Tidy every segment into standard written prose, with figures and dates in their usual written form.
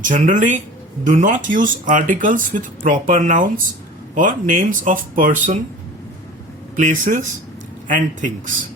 Generally, do not use articles with proper nouns or names of person, places, and things.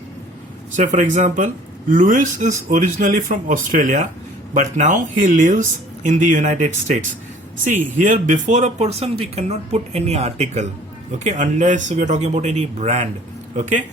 So, for example, Louis is originally from Australia, but now he lives in the United States. See, here before a person, we cannot put any article, okay, unless we are talking about any brand, okay.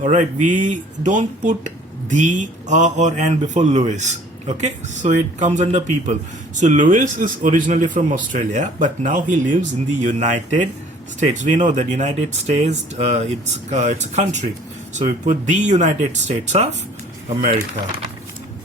Alright, we don't put the, or, and before Louis, okay, so it comes under people. So, Louis is originally from Australia, but now he lives in the United States. We know that United States, it's a country. So we put the United States of America.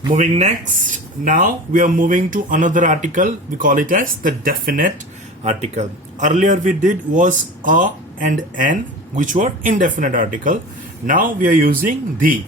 Moving next, now we are moving to another article. We call it as the definite article. Earlier we did was a and an, which were indefinite article. Now we are using the.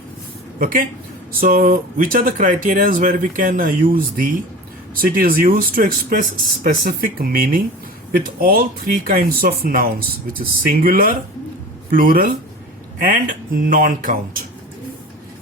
Okay. So which are the criteria where we can use the? So it is used to express specific meaning with all three kinds of nouns, which is singular, plural, and non-count.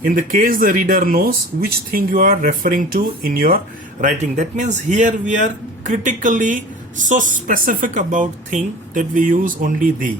In the case the reader knows which thing you are referring to in your writing. That means here we are critically so specific about thing that we use only the.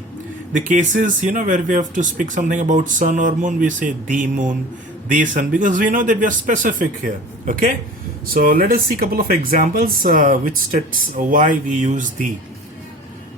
The cases, where we have to speak something about sun or moon, we say the moon, the sun, because we know that we are specific here. Okay, so let us see a couple of examples which states why we use the.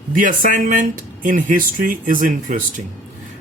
The assignment in history is interesting.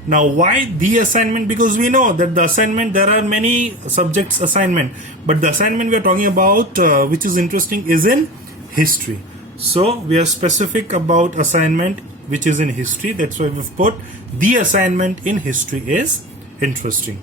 Now, why the assignment? Because we know that the assignment, there are many subjects assignment, but the assignment we are talking about, which is interesting, is in history. So we are specific about assignment which is in history. That's why we've put the assignment in history is interesting.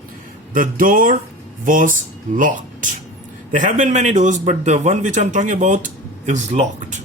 The door was locked. There have been many doors, but the one which I'm talking about is locked.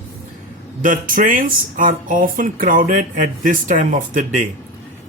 The trains are often crowded at this time of the day.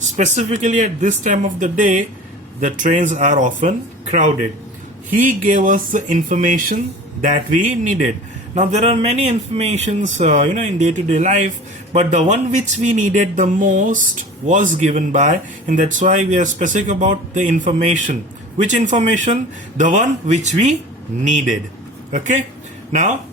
Specifically at this time of the day, the trains are often crowded. He gave us the information that we needed. Now there are many informations, in day-to-day life, but the one which we needed the most was given by, and that's why we are specific about the information. Which information? The one which we needed. Okay. Now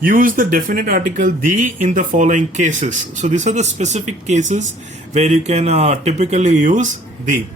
use the definite article the in the following cases. So these are the specific cases where you can typically use the.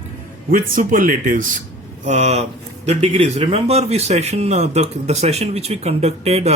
With superlatives, the degrees. Remember we session the session which we conducted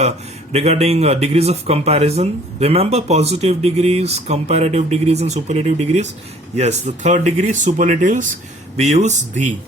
regarding degrees of comparison. Remember positive degrees, comparative degrees, and superlative degrees. Yes, the third degree superlatives we use the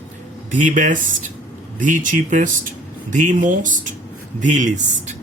best, the cheapest, the most, the least.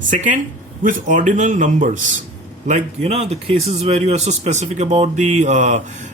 Second, with ordinal numbers, like the cases where you are so specific about the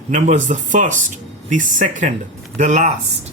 numbers, the first, the second, the last.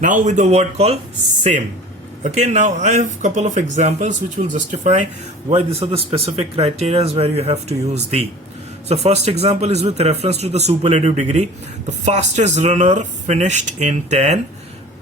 Now with the word called same. Okay, now I have a couple of examples which will justify why these are the specific criteria where you have to use the. So first example is with reference to the superlative degree. The fastest runner finished in 10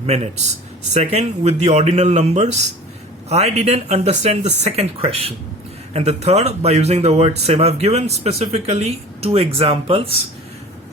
minutes. Second, with the ordinal numbers, I didn't understand the second question. And the third, by using the word same. I've given specifically two examples.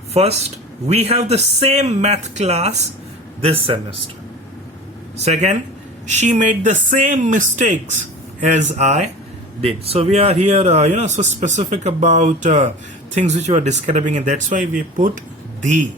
First, we have the same math class this semester. Second, she made the same mistakes as I did. So we are here, so specific about things which you are describing, and that's why we put the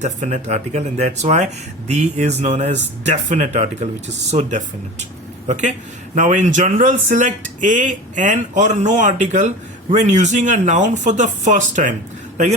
definite article, and that's why the is known as definite article, which is so definite. Okay. Now in general, select a, an, or no article when using a noun for the first time. Like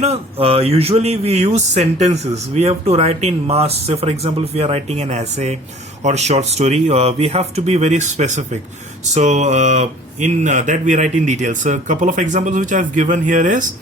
usually we use sentences. We have to write in mass. Say for example, if we are writing an essay or short story, we have to be very specific. So in that we write in detail. So a couple of examples which I've given here is,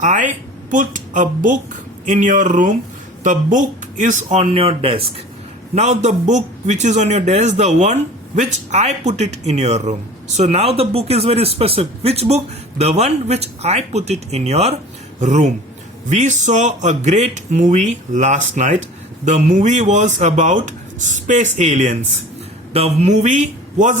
I put a book in your room. The book is on your desk. Now the book which is on your desk, the one which I put it in your room. So now the book is very specific. Which book? The one which I put it in your room. We saw a great movie last night. The movie was about space aliens. The movie was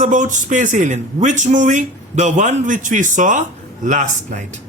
about space alien. Which movie? The one which we saw last night.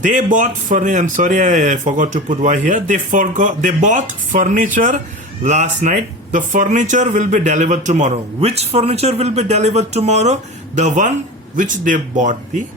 They bought furniture. I'm sorry, I forgot to put why here. They bought furniture last night. The furniture will be delivered tomorrow. Which furniture will be delivered tomorrow? The one which they bought the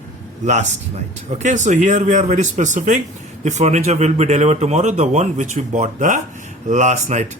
last night. Okay, so here we are very specific. The furniture will be delivered tomorrow, the one which we bought the last night.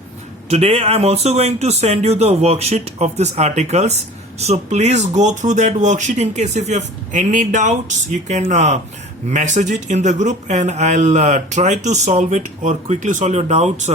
Today I'm also going to send you the worksheet of these articles. So please go through that worksheet. In case if you have any doubts, you can message it in the group and I'll try to solve it or quickly solve your doubts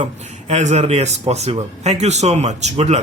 as early as possible. Thank you so much. Good luck.